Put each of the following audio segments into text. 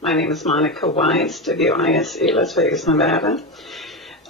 My name is Monica Wise, WISE, Las Vegas, Nevada.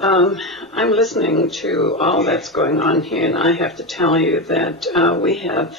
I'm listening to all that's going on here, and I have to tell you that we have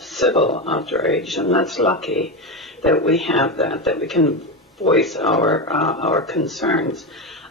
civil outrage, and that's lucky that we have that we can voice our concerns.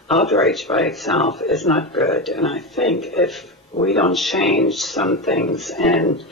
Outrage by itself is not good, and I think if we don't change some things and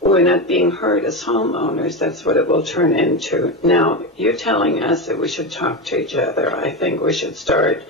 we're not being heard as homeowners, that's what it will turn into. Now, you're telling us that we should talk to each other. I think we should start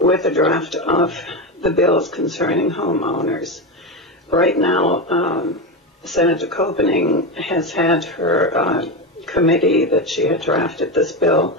with a draft of the bills concerning homeowners. Right now, Senator Copening has had her committee that she had drafted this bill.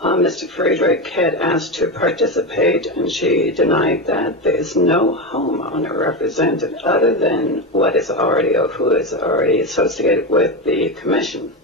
Mr. Friedrich had asked to participate, and she denied that. There's no homeowner represented other than what is already or who is already associated with the commission.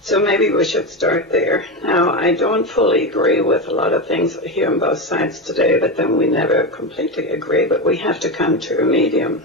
So maybe we should start there. Now, I don't fully agree with a lot of things here on both sides today, but then we never completely agree, but we have to come to a medium.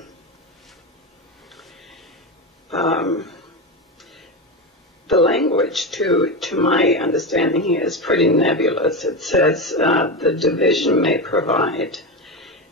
The language, to my understanding here, is pretty nebulous. It says the division may provide,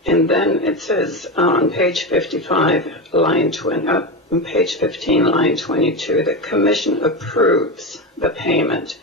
and then it says on page 55, line 20, on page 15, line 22, the commission approves the payment.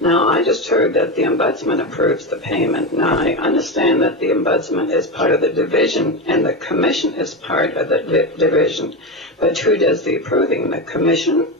Now, I just heard that the ombudsman approves the payment. Now, I understand that the ombudsman is part of the division and the commission is part of the division, but who does the approving, the commission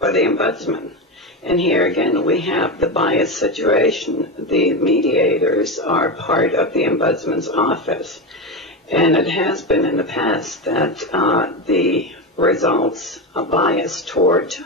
or the ombudsman? And here again, we have the bias situation. The mediators are part of the ombudsman's office. And it has been in the past that the results are biased toward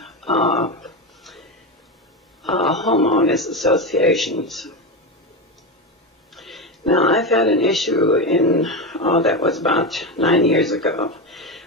homeowners associations. Now, I've had an issue in, that was about 9 years ago.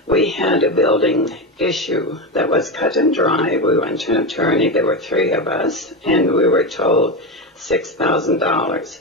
We had a building issue that was cut and dry. We went to an attorney. There were 3 of us, and we were told $6,000.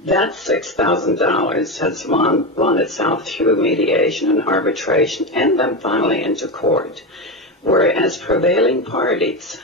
That $6,000 has won itself through mediation and arbitration and then finally into court. Whereas prevailing parties,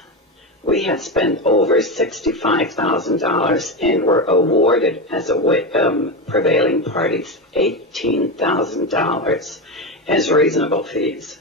we had spent over $65,000 and were awarded as prevailing parties $18,000 as reasonable fees.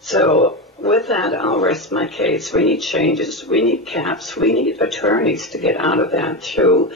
So with that, I'll rest my case. We need changes. We need caps. We need attorneys to get out of that through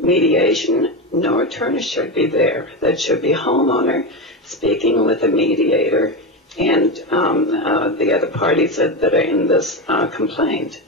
mediation. No attorney should be there. That should be a homeowner speaking with a mediator and the other parties that are in this complaint.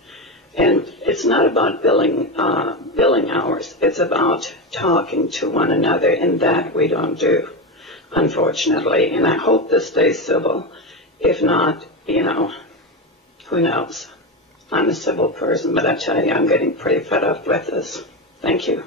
And it's not about billing hours. It's about talking to one another, and that we don't do, unfortunately. And I hope this stays civil. If not, who knows? I'm a civil person, but I tell you, I'm getting pretty fed up with this. Thank you.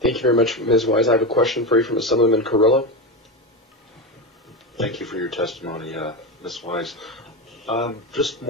Thank you very much, Ms. Wise. I have a question for you from Assemblyman Carrillo. Thank you for your testimony, Ms. Wise. Just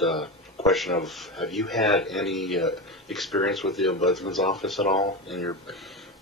a question of, have you had any experience with the Ombudsman's office at all in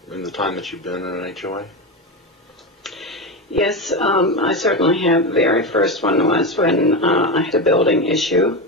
the time that you've been in an HOA? Yes, I certainly have. The very first one was when I had a building issue,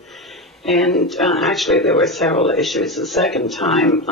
and actually there were several issues. The second time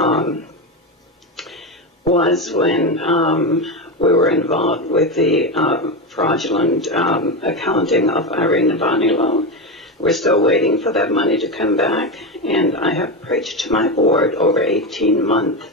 was when we were involved with the fraudulent accounting of Irene Ivanilou. We're still waiting for that money to come back, and I have preached to my board over 18 months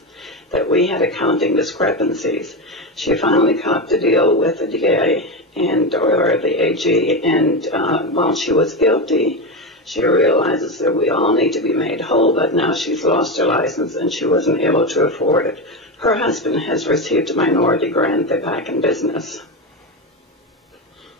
that we had accounting discrepancies. She finally copped a deal with the DA or the AG, and while she was guilty, she realizes that we all need to be made whole, but now she's lost her license and she wasn't able to afford it. Her husband has received a minority grant. They're back in business.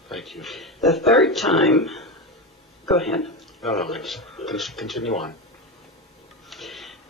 Thank you. The third time, go ahead. No, continue on.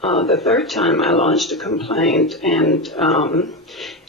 The third time I launched a complaint, and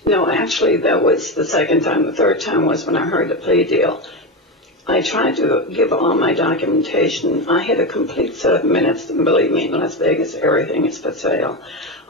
no, actually that was the second time. The third time was when I heard the plea deal. I tried to give all my documentation. I had a complete set of minutes, and believe me, in Las Vegas, everything is for sale.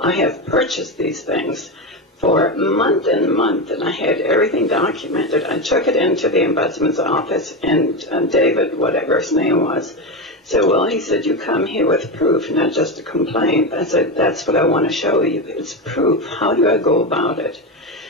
I have purchased these things for month and month, and I had everything documented. I took it into the Ombudsman's office, and David, whatever his name was, So, well, he said, you come here with proof, not just a complaint. I said, that's what I want to show you. It's proof. How do I go about it?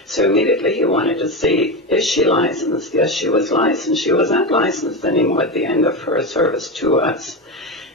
So immediately he wanted to see, is she licensed? Yes, she was licensed. She was not licensed anymore at the end of her service to us.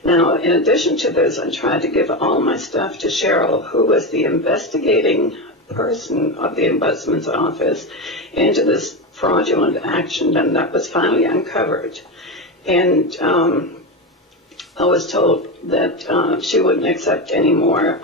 Now, in addition to this, I tried to give all my stuff to Cheryl, who was the investigating person of the Ombudsman's office into this fraudulent action, and that was finally uncovered. And I was told that she wouldn't accept any more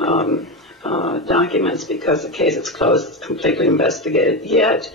documents because the case is closed, it's completely investigated. Yet,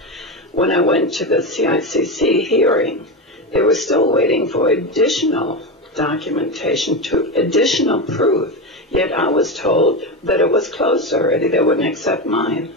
when I went to the CICC hearing, they were still waiting for additional documentation, to additional proof. Yet I was told that it was closed already, they wouldn't accept mine.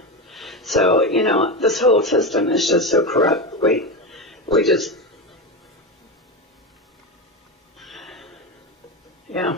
So, you know, this whole system is just so corrupt. We just, yeah,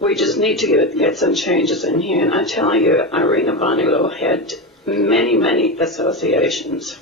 we just need to get some changes in here. And I tell you, Irina Vanilo had many, many associations.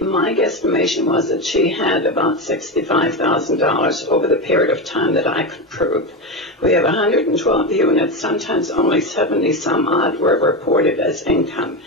My guesstimation was that she had about $65,000 over the period of time that I could prove. We have 112 units, sometimes only 70 some odd were reported as income.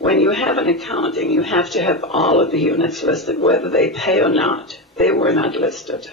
When you have an accounting, you have to have all of the units listed, whether they pay or not. They were not listed.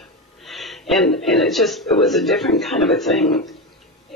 And it was a different kind of a thing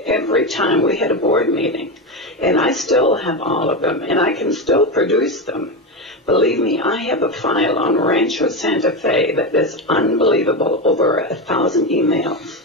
every time we had a board meeting. And I still have all of them, and I can still produce them. Believe me, I have a file on Rancho Santa Fe that is unbelievable, over 1,000 emails.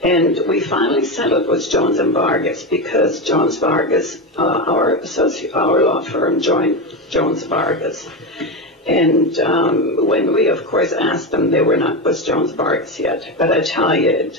And we finally settled with Jones and Vargas because Jones Vargas, our law firm joined Jones Vargas. And when we, of course, asked them, they were not with Jones Vargas yet. But I tell you,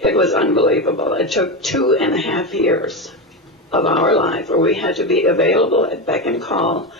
it was unbelievable. It took 2.5 years of our life where we had to be available at beck and call.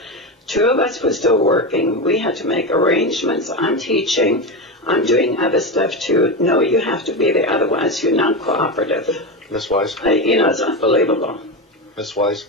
2 of us were still working. We had to make arrangements. I'm teaching. I'm doing other stuff too. No, you have to be there, otherwise you're not cooperative. Ms. Wise? It's unbelievable. Ms. Wise?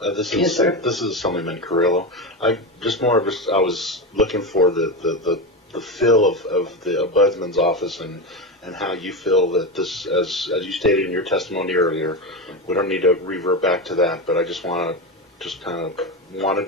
Yes, sir. This is Assemblyman Carrillo. I was looking for the feel of the Ombudsman's office and how you feel that this, as you stated in your testimony earlier, we don't need to revert back to that, but I just wanted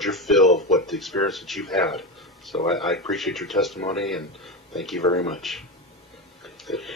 your feel of what the experience that you've had. So I appreciate your testimony and thank you very much.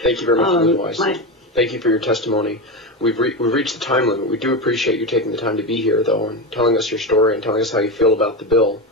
Thank you very much, Ms. Wise. Thank you for your testimony. We've reached the time limit. We do appreciate you taking the time to be here, though, and telling us your story and telling us how you feel about the bill.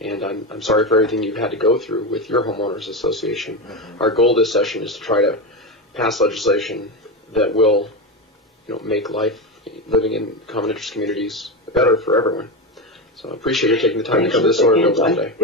And I'm sorry for everything you've had to go through with your homeowners association. Mm-hmm. Our goal this session is to try to pass legislation that will, make life living in common interest communities better for everyone. So I appreciate you taking the time to come to this order today.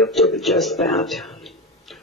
Just that.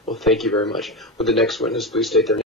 Well, thank you very much. Would the next witness please state their name?